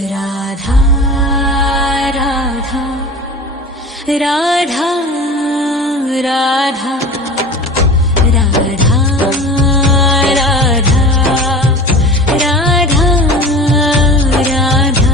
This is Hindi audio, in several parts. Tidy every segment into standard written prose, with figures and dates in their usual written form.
राधा राधा राधा राधा राधा राधा राधा राधा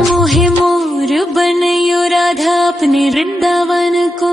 मोहे मोर बनयो राधा अपने वृंदावन को।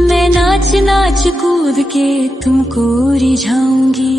मैं नाच नाच कूद के तुमको रिझाऊंगी।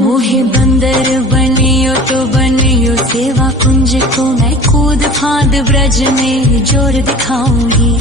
मोहे बंदर बनियो तो बनियो सेवा कुंज को। मैं कूद फांद ब्रज में जोर दिखाऊंगी।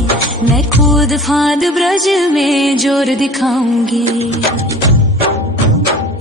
मैं कूद फांद ब्रज में जोर दिखाऊंगी।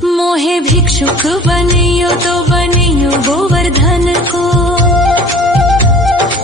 मोहे भिक्षुक बनियो तो बनियो गोवर्धन को।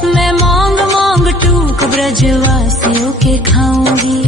मैं मांग मांग टूक ब्रजवासियों के खाऊंगी।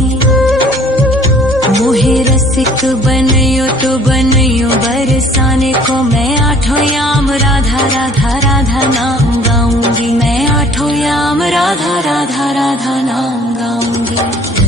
मोहे रसिक बनियो तो बनियो बरसाने को। मैं आठों याम राधा राधा राधा नाम गाऊंगी। मैं आठों याम राधा राधा राधा नाम गाऊंगी।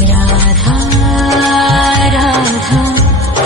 राधा राधा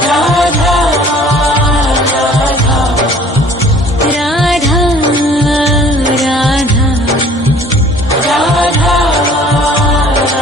राधा राधा राधा राधा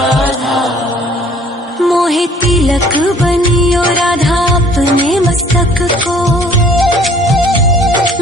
राधा। मोहे तिलक बनियो राधा अपने मस्तक को।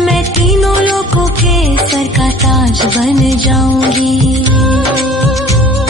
मैं तीनों लोगों के सर का ताज बन जाऊंगी।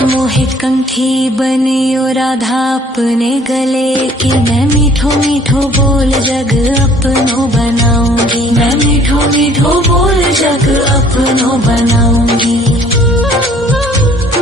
मोहे कंठी बनियो राधा अपने गले की। मैं मीठो मीठो बोल जग अपनो बनाऊंगी। मैं मीठो मीठो बोल जग अपनो बनाऊंगी।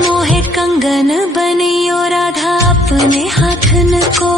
मोहे कंगन बनियो राधा अपने हाथन को।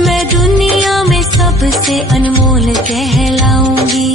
मैं दुनिया में सबसे अनमोल कहलाऊंगी।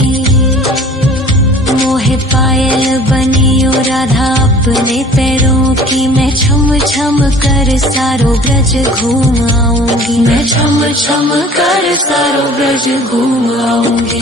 मोहे पायल बनियो राधा अपने पैरों की। मैं छम छम कर सारो ब्रज घूम आऊंगी। मैं छम छम कर सारो ब्रज घूम आऊंगी।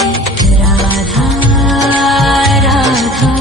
राधा राधा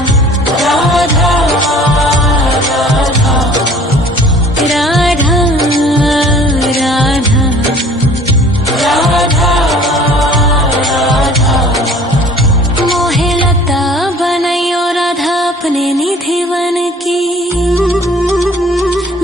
राधा राधा राधा राधा राधा। मोहे लता बनयो राधा अपने निधि वन की।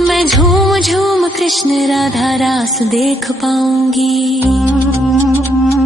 मैं झूम झूम कृष्ण राधा रास देख पाऊंगी।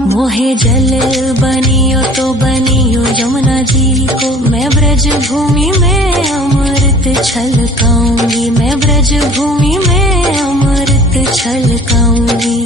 मोहे जल बनियो तो बनियो यमुना जी को। मैं ब्रज भूमि में अमृत छलकाऊंगी। मैं ब्रज भूमि में अमृत छलकाऊंगी।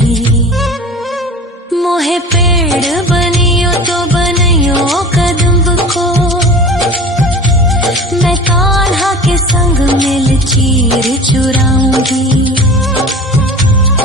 मोहे पेड़ बनियो तो बनियो कदम्ब को। मैं कान्हा के संग मिल चीर चुराऊंगी।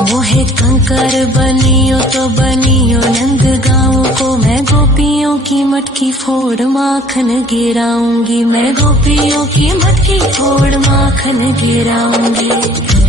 मोहे कंकर बनियो तो बनियो नंद गाँव को। मैं गोपियों की मटकी फोड़ माखन गिराऊंगी। मैं गोपियों की मटकी फोड़ माखन गिराऊंगी।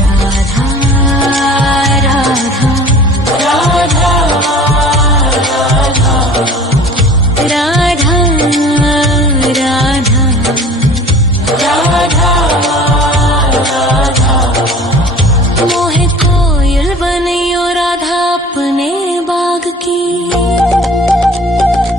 राधा राधा राधा राधा राधा राधा राधा। मोहे कोयल बनियो राधा अपने बाग की।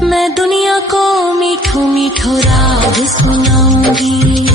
मैं दुनिया को मीठो मीठो राग सुनाऊंगी।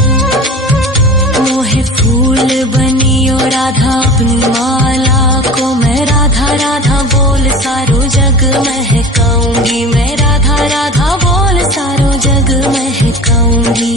मोहे फूल बनियो राधा अपनी माला को। मैं राधा राधा बोल सारो जग महकाऊंगी। मैं राधा राधा बोल सारो जग महकाऊंगी।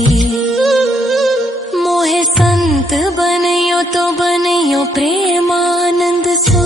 मोहे संत बनियो तो बनियो प्रेमानंद सो।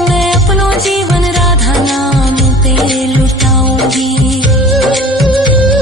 मैं अपनो जीवन राधा नाम पे लुटाऊंगी।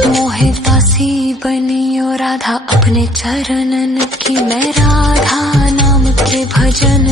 मोहे दासी बनियो राधा अपने चरणन की। मैं राधा नाम के भजन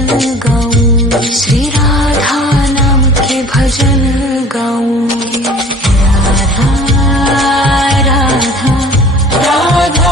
गाऊंगी। श्री राधा नाम के भजन गाऊंगी। राधा राधा राधा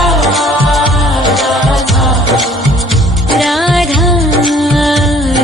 राधा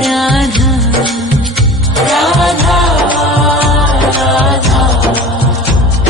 राधा राधा।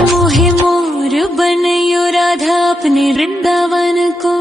मोहे मोर बनयो राधा अपने वृंदावन को।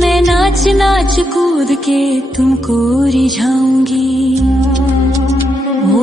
मैं नाच नाच कूद के तुमको रिझाऊंगी।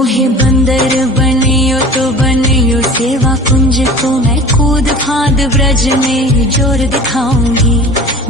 मोहे बंदर बनियो तो बनियो सेवा कुंज को, मैं कूद फांद ब्रज में जोर दिखाऊंगी,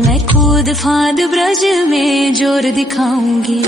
मैं कूद फांद ब्रज में जोर दिखाऊंगी।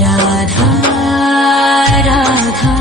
राधा राधा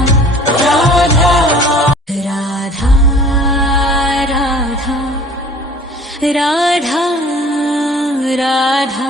राधा राधा राधा राधा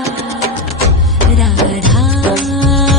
राधा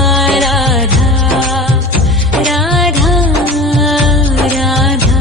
राधा राधा राधा।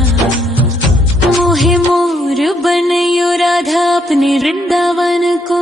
मोहे मोर बनयो राधा अपने वृंदावन को,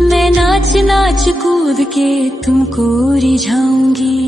मैं नाच नाच कूद के तुमको रिझाऊंगी।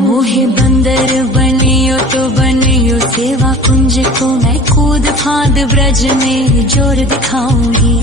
मोहे बंदर बनियो तो बनियो सेवा कुंज को, मैं कूद फांद ब्रज में जोर दिखाऊंगी,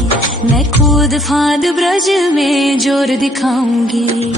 मैं कूद फांद ब्रज में जोर दिखाऊंगी।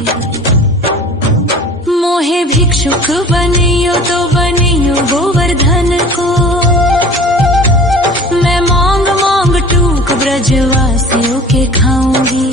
मोहे भिक्षुक बनियो तो बनियो गोवर्धन को, मैं मांग मांग टूक ब्रजवासियों के खाऊंगी।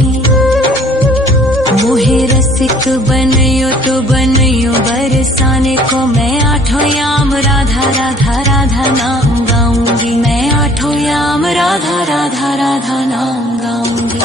मोहे रसिक बनियो तो बनियो बरसाने को, मैं आठों याम राधा राधा राधा नाम गाऊंगी, मैं आठों याम राधा राधा राधा नाम गाऊंगी।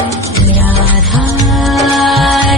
राधा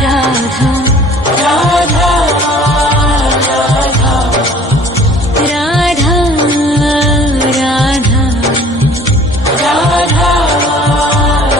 राधा राधा राधा राधा राधा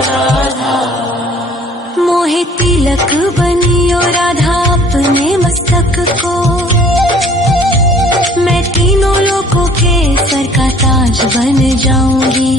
राधा। मोहे तिलक बनियो राधा अपने मस्तक को, मैं तीनों लोगों के सर का ताज बन जाऊंगी।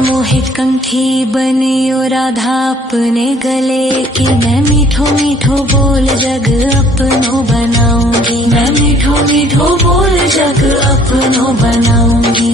मोहे कंठी बनियो राधा अपने गले की, मैं मीठो मीठो बोल जग अपनो बनाऊंगी, मैं मीठो मीठो बोल जग अपनो बनाऊंगी।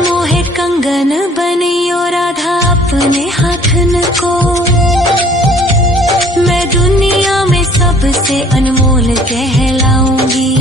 मोहे कंगन बनियो राधा अपने हाथन को, मैं दुनिया में सबसे अनमोल कहलाऊंगी।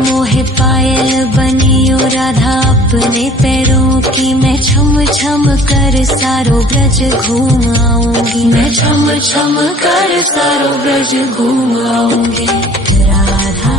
मोहे पायल बनियो राधा अपने पैरों की, मैं छम छम कर सारो ब्रज घूम आऊंगी, मैं छम छम कर सारो ब्रज घूम आऊंगी। राधा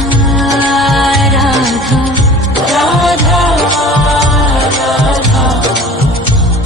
राधा राधा राधा राधा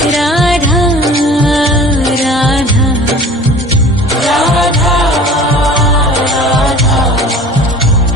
राधा राधा राधा।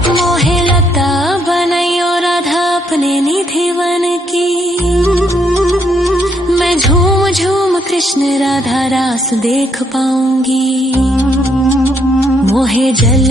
मोहे लता बनयो राधा अपने निधि वन की, मैं झूम झूम कृष्ण राधा रास देख पाऊंगी। मोहे जल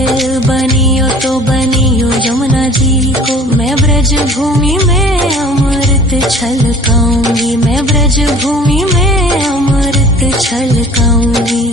बनियो तो बनियो यमुना जी को, मैं ब्रज भूमि में अमृत छलकाऊंगी, मैं ब्रज भूमि में अमृत छलकाऊंगी।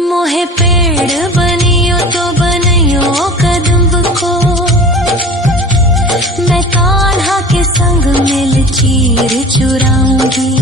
मोहे पेड़ बनियो तो बनियो कदम्ब को, मैं कान्हा के संग मिल चीर चुराऊंगी।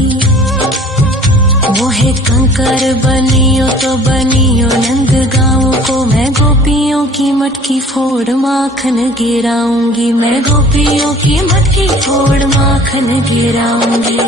मोहे कंकर बनियो तो बनियो नंद गाँव को, मैं गोपियों की मटकी फोड़ माखन गिराऊंगी, मैं गोपियों की मटकी फोड़ माखन गिराऊंगी।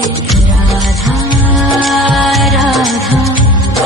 राधा राधा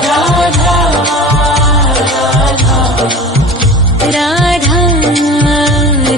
राधा राधा राधा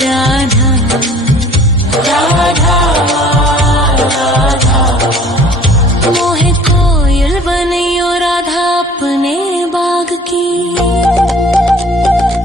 राधा राधा। मोहे कोयल बनियो राधा अपने बाग की,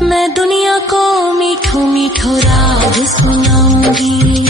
मैं दुनिया को मीठो मीठो राग सुनाऊंगी।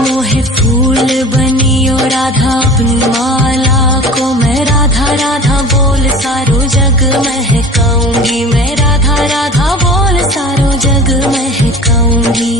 मोहे फूल बनियो राधा अपनी माला को, मैं राधा राधा बोल सारो जग महकाऊंगी, मैं राधा राधा बोल सारो जग महकाऊंगी।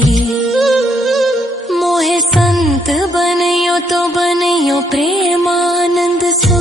मोहे संत बनियो तो बनियो प्रेमानंद सो,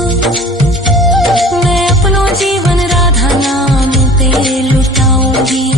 मैं अपनो जीवन राधा नाम पे लुटाऊंगी।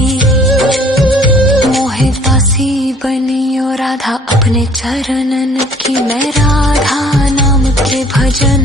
मोहे दासी बनियो राधा अपने चरणन की, मैं राधा नाम के भजन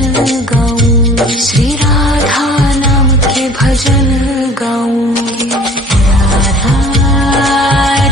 गाऊंगी, श्री राधा नाम के भजन गाऊंगी। राधा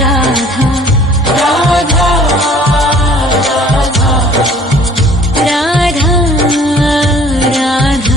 राधा राधा राधा राधा राधा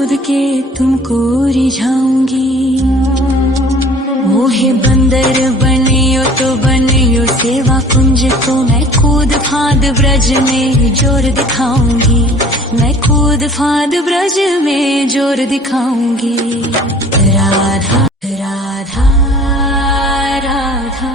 कूद के तुमको रिझाऊंगी। मोहे बंदर बनियो तो बनियो सेवा कुंज को, मैं कूद फांद ब्रज में जोर दिखाऊंगी। मैं कूद फांद ब्रज में जोर दिखाऊंगी। राधा राधा राधा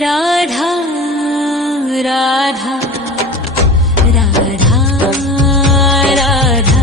राधा राधा राधा राधा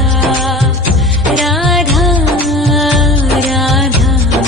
राधा राधा।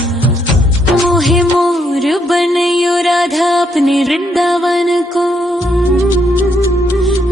मोहे मोर बनयो राधा अपने वृंदावन को,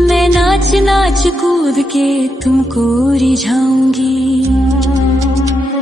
मैं नाच नाच कूद के तुमको रिझाऊंगी।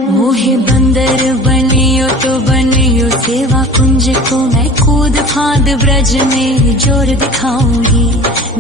मोहे बंदर बनियो तो बनियो सेवा कुंज को, मैं कूद फांद ब्रज में जोर दिखाऊंगी।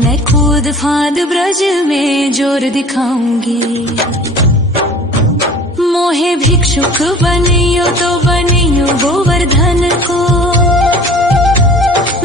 मैं कूद फांद ब्रज में जोर दिखाऊंगी। मोहे भिक्षुक बनियो तो बनियो गोवर्धन को,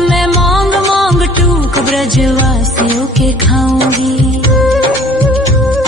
मैं मांग मांग टूक ब्रजवासियों के खाऊंगी।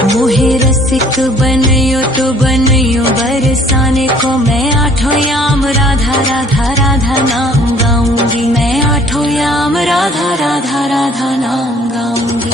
मोहे रसिक बनियो तो बनियो बरसाने को, मैं आठों याम राधा राधा राधा नाम गाऊंगी। मैं आठों याम राधा राधा राधा नाम गाऊंगी।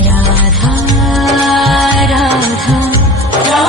राधा राधा राधा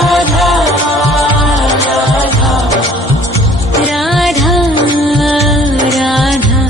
राधा राधा राधा राधा।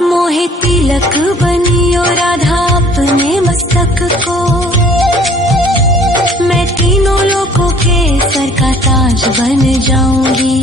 मोहे तिलक बनियो राधा अपने मस्तक को, मैं तीनों लोगों के सर का ताज बन जाऊंगी।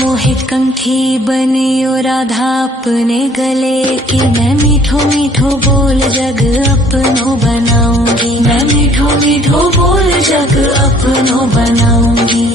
मोहे कंठी बनियो राधा अपने गले की, मैं मीठो मीठो बोल जग अपनो बनाऊंगी। मैं मीठो मीठो बोल जग अपनो बनाऊंगी।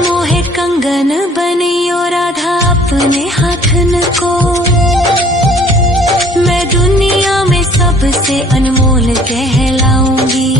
मोहे कंगन बनियो राधा अपने हाथन को, मैं दुनिया में सबसे अनमोल कहलाऊंगी।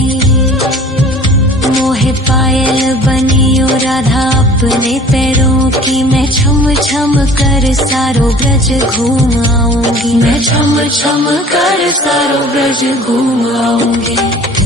मोहे पायल बनियो राधा अपने पैरों की, मैं छम छम कर सारो ब्रज घूम आऊंगी। मैं छम छम कर सारो ब्रज घूम आऊंगी।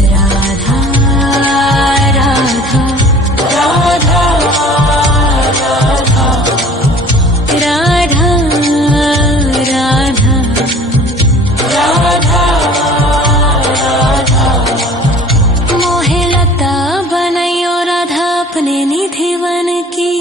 राधा राधा राधा राधा राधा राधा राधा। मोहे लता बनयो राधा अपने निधिवन की,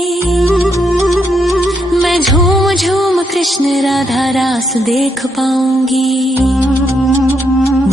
मैं झूम झूम कृष्ण राधा रास देख पाऊंगी।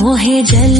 मोहे जल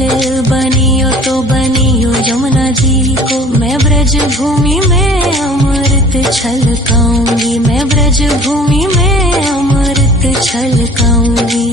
बनियो तो बनियो यमुना जी को, मैं ब्रज भूमि में अमृत छलकाऊंगी। मैं ब्रज भूमि में अमृत छलकाऊंगी।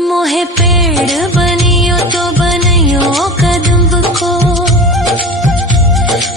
मोहे पेड़ बनियो तो बनियो कदम्ब को,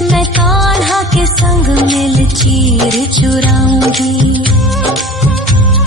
मैं कान्हा के संग मिल चीर चुराऊंगी।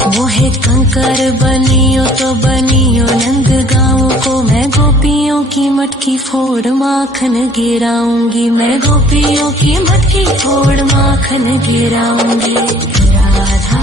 मोहे कंकर बनियो तो बनियो नंद गाँव को, मैं गोपियों की मटकी फोड़ माखन गिराऊंगी। मैं गोपियों की मटकी फोड़ माखन गिराऊंगी। राधा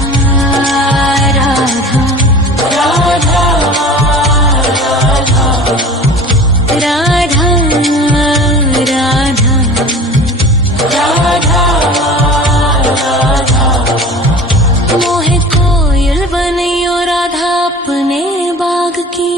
राधा राधा राधा राधा राधा राधा। मोहे कोयल बनियो राधा अपने बाग की,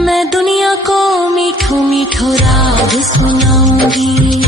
मैं दुनिया को मीठो मीठो राग सुनाऊंगी।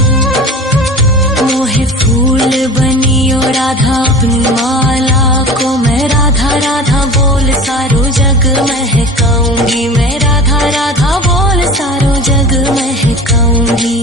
मोहे फूल बनियो राधा अपनी माला को, मैं राधा राधा बोल सारो जग महकाऊंगी। मैं राधा राधा बोल सारो जग महकाऊंगी।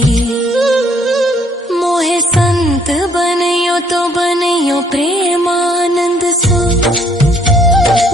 मोहे संत बनियो तो बनियो प्रेमानंद सो,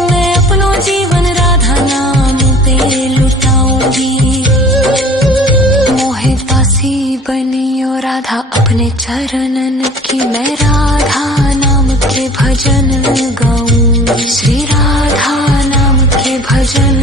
मैं अपनो जीवन राधा नाम पे लुटाऊंगी। मोहे दासी बनियो राधा अपने चरणन की, मैं राधा नाम के भजन गाऊंगी। श्री राधा नाम के भजन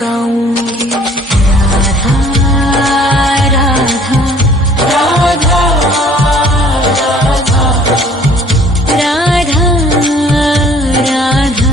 गाऊंगी। राधा राधा राधा राधा राधा राधा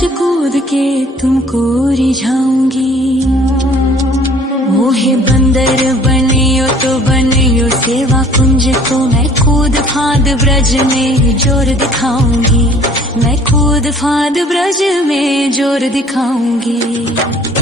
नाच कूद के तुमको रिझाऊंगी। मोहे बंदर बनियो तो बनियो सेवा कुंज को, मैं कूद फांद ब्रज में जोर दिखाऊंगी। मैं कूद फांद ब्रज में जोर दिखाऊंगी।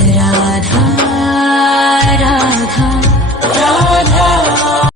राधा राधा राधा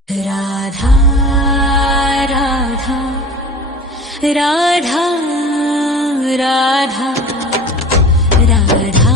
राधा राधा राधा राधा राधा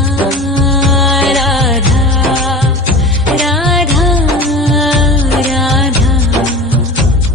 राधा राधा राधा।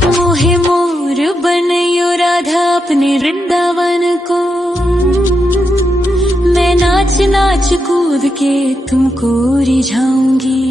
मोहे मोर बनयो राधा अपने वृंदावन को, मैं नाच नाच कूद के तुमको रिझाऊंगी।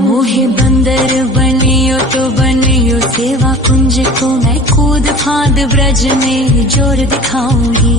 मोहे बंदर बनियो तो बनियो सेवा कुंज को, मैं कूद फांद ब्रज में जोर दिखाऊंगी।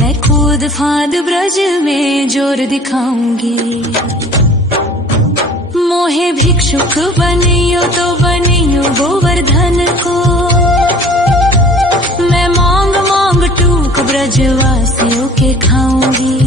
मैं कूद फांद ब्रज में जोर दिखाऊंगी। मोहे भिक्षुक बनियो तो बनियो गोवर्धन को, मैं मांग मांग टूक ब्रजवासियों के खाऊंगी।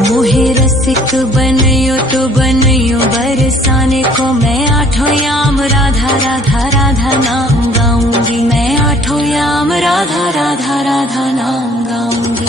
मोहे रसिक बनियो तो बनियो बरसाने को, मैं आठों याम राधा राधा राधा नाम गाऊंगी। मैं आठों याम राधा राधा राधा नाम गाऊंगी।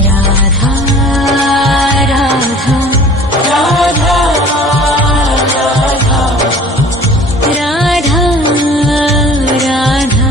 राधा राधा राधा राधा राधा राधा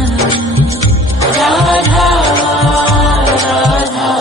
राधा।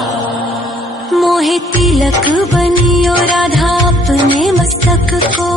मोहे तिलक बनियो राधा अपने मस्तक को,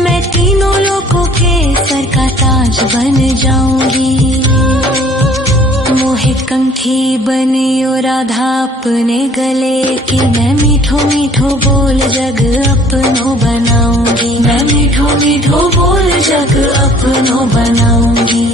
मैं तीनों लोगों के सर का ताज बन जाऊंगी। मोहे कंठी बनियो राधा अपने गले की, मैं मीठो मीठो बोल जग अपनो बनाऊंगी। मैं मीठो मीठो बोल जग अपनो बनाऊंगी।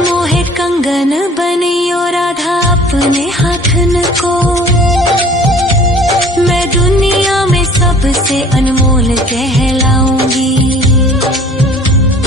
मोहे कंगन बनियो राधा अपने हाथन को, मैं दुनिया में सबसे अनमोल कहलाऊंगी।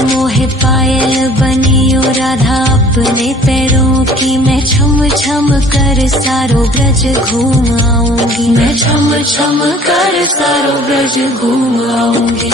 मोहे पायल बनियो राधा अपने पैरों की, मैं छम छम कर सारो ब्रज घूम आऊंगी। मैं छम छम कर सारो ब्रज घूम आऊंगी।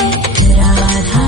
राधा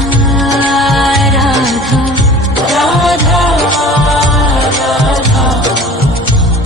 राधा राधा राधा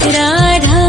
राधा राधा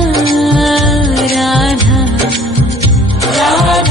राधा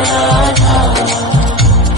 राधा।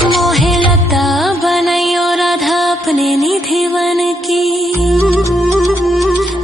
मोहे लता बनयो राधा अपने निधि वन की,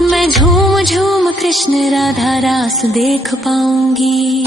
मैं झूम झूम कृष्ण राधा रास देख पाऊंगी।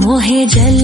मोहे जल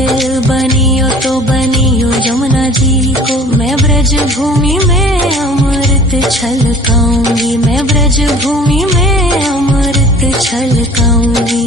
बनियो तो बनियो यमुना जी को, मैं ब्रज भूमि में अमृत छलकाऊंगी। मैं ब्रज भूमि में अमृत छलकाऊंगी।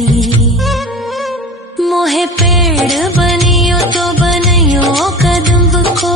मोहे पेड़ बनियो तो बनियो कदम्ब को,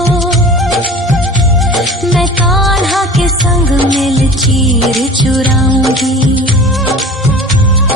मैं कान्हा के संग मिल चीर चुराऊंगी।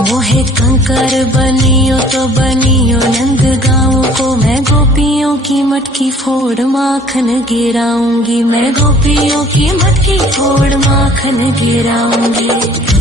मोहे कंकर बनियो तो बनियो नंद गाँव को, मैं गोपियों की मटकी फोड़ माखन गिराऊंगी। मैं गोपियों की मटकी फोड़ माखन गिराऊंगी।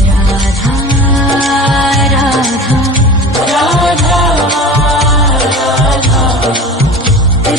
राधा राधा राधा राधा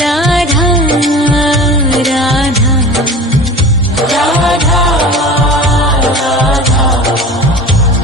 राधा राधा राधा।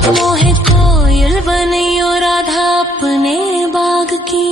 मोहे कोयल बनियो राधा अपने बाग की,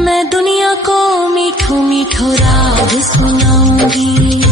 मैं दुनिया को मीठो मीठो राग सुनाऊंगी।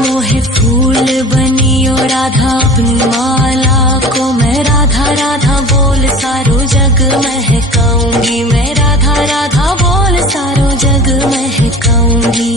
मोहे फूल बनियो राधा अपनी माला को, मैं राधा राधा बोल सारो जग महकाऊंगी। मैं राधा राधा बोल सारो जग महकाऊंगी।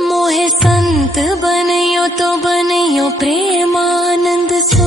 मोहे संत बनियो तो बनियो प्रेमानंद सो,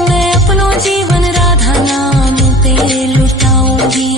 मैं अपनो जीवन राधा नाम पे लुटाऊंगी।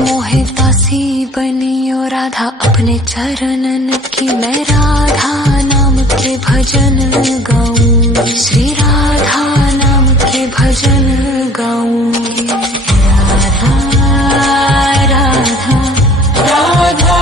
मोहे दासी बनियो राधा अपने चरणन की, मैं राधा नाम के भजन गाऊंगी। श्री राधा नाम के भजन गाऊंगी। राधा राधा राधा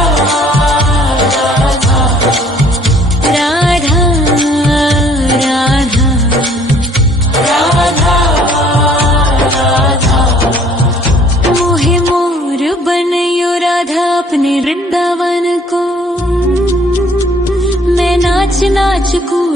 राधा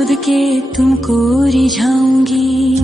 कूद के तुमको रिझाऊंगी।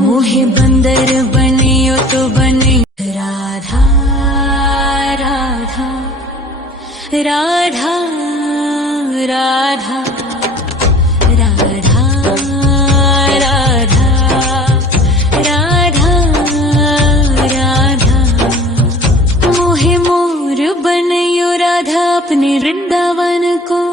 मोहे बंदर बनियो तो बनियो राधा राधा राधा राधा राधा राधा राधा राधा। मोहे मोर बनियो राधा अपने वृंदावन को।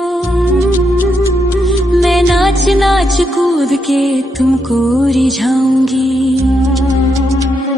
मैं नाच नाच कूद के तुमको रिझाऊंगी।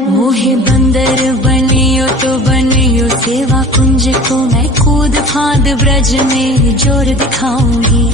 मोहे बंदर बनियो तो बनियो सेवा कुंज को। मैं कूद फांद ब्रज में जोर दिखाऊंगी।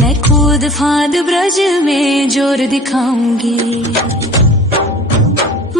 मैं कूद फांद ब्रज में जोर दिखाऊंगी।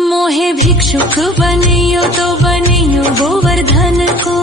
मोहे भिक्षुक बनियो तो बनियो गोवर्धन को।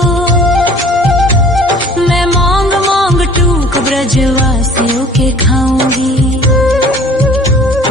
मैं मांग मांग टूक ब्रजवासियों के खाऊंगी।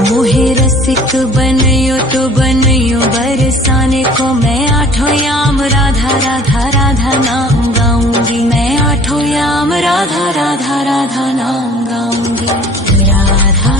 मोहे रसिक बनियो तो बनियो बरसाने को। मैं आठों याम राधा राधा राधा नाम गाऊंगी। मैं आठों याम राधा राधा राधा नाम गाऊंगी। राधा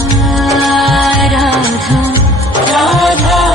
राधा राधा राधा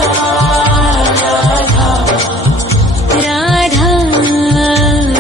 राधा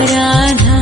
राधा राधा।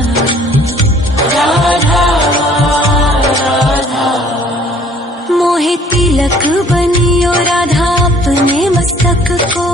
मोहे तिलक बनियो राधा अपने मस्तक को।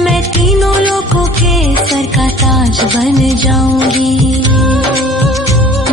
मैं तीनों लोगों के सर का ताज बन जाऊंगी।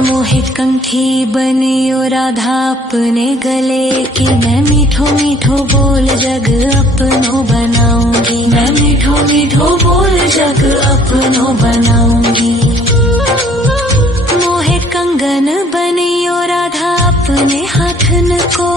मोहे कंठी बनियो राधा अपने गले की। मैं मीठो मीठो बोल जग अपनो बनाऊंगी। मैं मीठो मीठो बोल जग अपनो बनाऊंगी। मोहे कंगन बनियो राधा अपने हाथन को।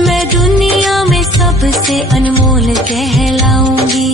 मैं दुनिया में सबसे अनमोल कहलाऊंगी।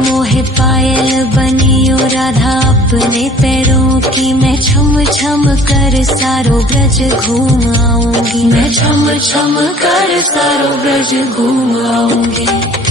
मोहे पायल बनियो राधा अपने पैरों की। मैं छम छम कर सारो ब्रज घूम आऊंगी। मैं छम छम कर सारो ब्रज घूम आऊंगी।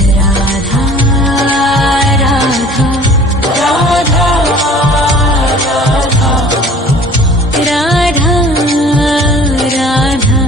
राधा राधा राधा राधा राधा राधा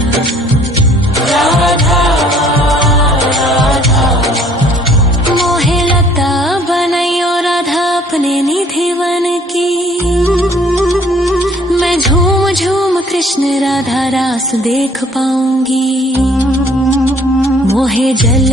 राधा। मोहे लता बनियो राधा अपने निधिवन की। मैं झूम झूम कृष्ण राधा रास देख पाऊंगी। मोहे जल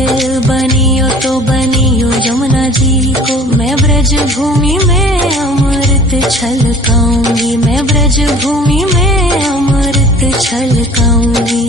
बनियो तो बनियो यमुना जी को। मैं ब्रज भूमि में अमृत छलकाऊंगी। मैं ब्रज भूमि में अमृत छलकाऊंगी।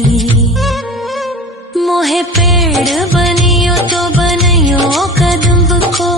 मोहे पेड़ बनियो तो बनियो कदम्ब को।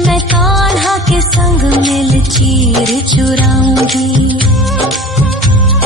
मैं कान्हा के संग मिल चीर चुराऊंगी।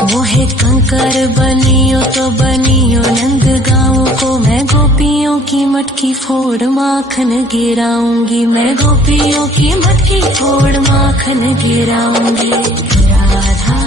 मोहे कंकर बनियो तो बनियो नंद गाँव को। मैं गोपियों की मटकी फोड़ माखन गिराऊंगी। मैं गोपियों की मटकी फोड़ माखन गिराऊंगी। राधा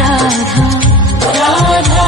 राधा राधा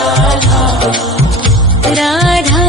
राधा राधा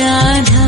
राधा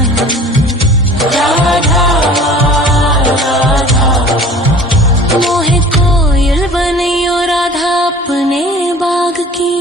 राधा। मोहे कोयल बनियो राधा अपने बाग की।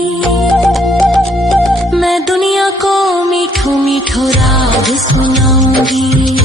मैं दुनिया को मीठो मीठो राग सुनाऊंगी।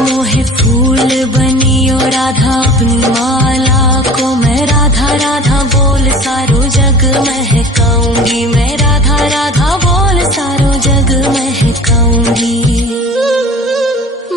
मोहे फूल बनियो राधा अपनी माला को। मैं राधा राधा बोल सारो जग महकाऊंगी। मैं राधा राधा बोल सारो जग महकाऊंगी।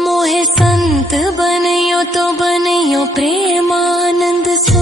मोहे संत बनियो तो बनियो प्रेमानंद सो।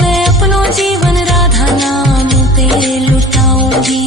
मैं अपनो जीवन राधा नाम पे लुटाऊंगी।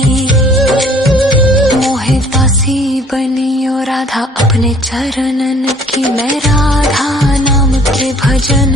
मोहे दासी बनियो राधा अपने चरणन की। मैं राधा नाम के भजन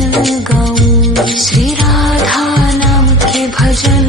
गाऊंगी। श्री राधा नाम के भजन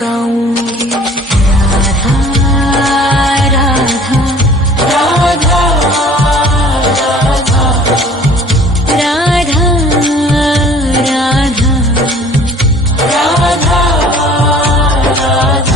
गाऊंगी। राधा राधा राधा राधा राधा राधा राधा।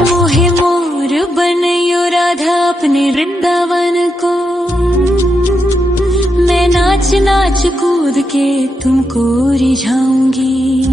मोहे मोर बनियो राधा अपने वृंदावन को। नाच कूद के तुमको रिझाऊंगी।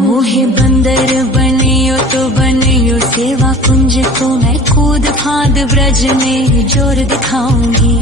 मोहे बंदर बनियो तो बनियो सेवा कुंज को, मैं कूद फांद ब्रज में जोर दिखाऊंगी।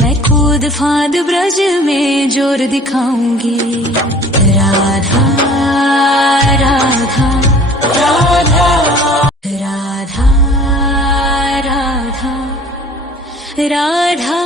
मैं कूद फांद ब्रज में जोर दिखाऊंगी। राधा राधा राधा राधा राधा राधा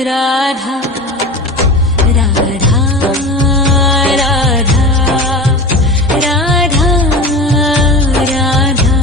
राधा राधा राधा राधा राधा।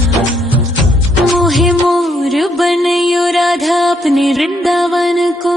मोहे मोर बनयो राधा अपने वृंदावन को,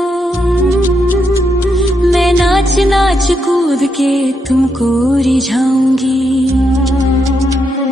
मैं नाच नाच कूद के तुमको रिझाऊंगी।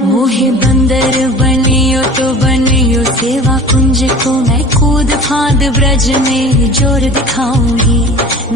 मोहे बंदर बनियो तो बनियो सेवा कुंज को, मैं कूद फांद ब्रज में जोर दिखाऊंगी।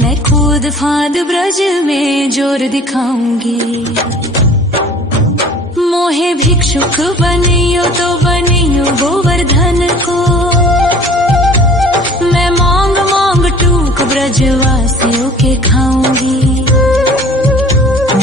मैं कूद फांद ब्रज में जोर दिखाऊंगी। मोहे भिक्षुक बनियो तो बनियो गोवर्धन को, मैं मांग मांग टूक ब्रजवासियों के खाऊंगी।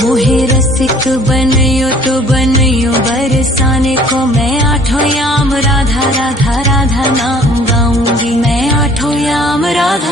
मोहे रसिक बनियो तो बनियो बरसाने को, मैं आठों याम राधा राधा राधा नाम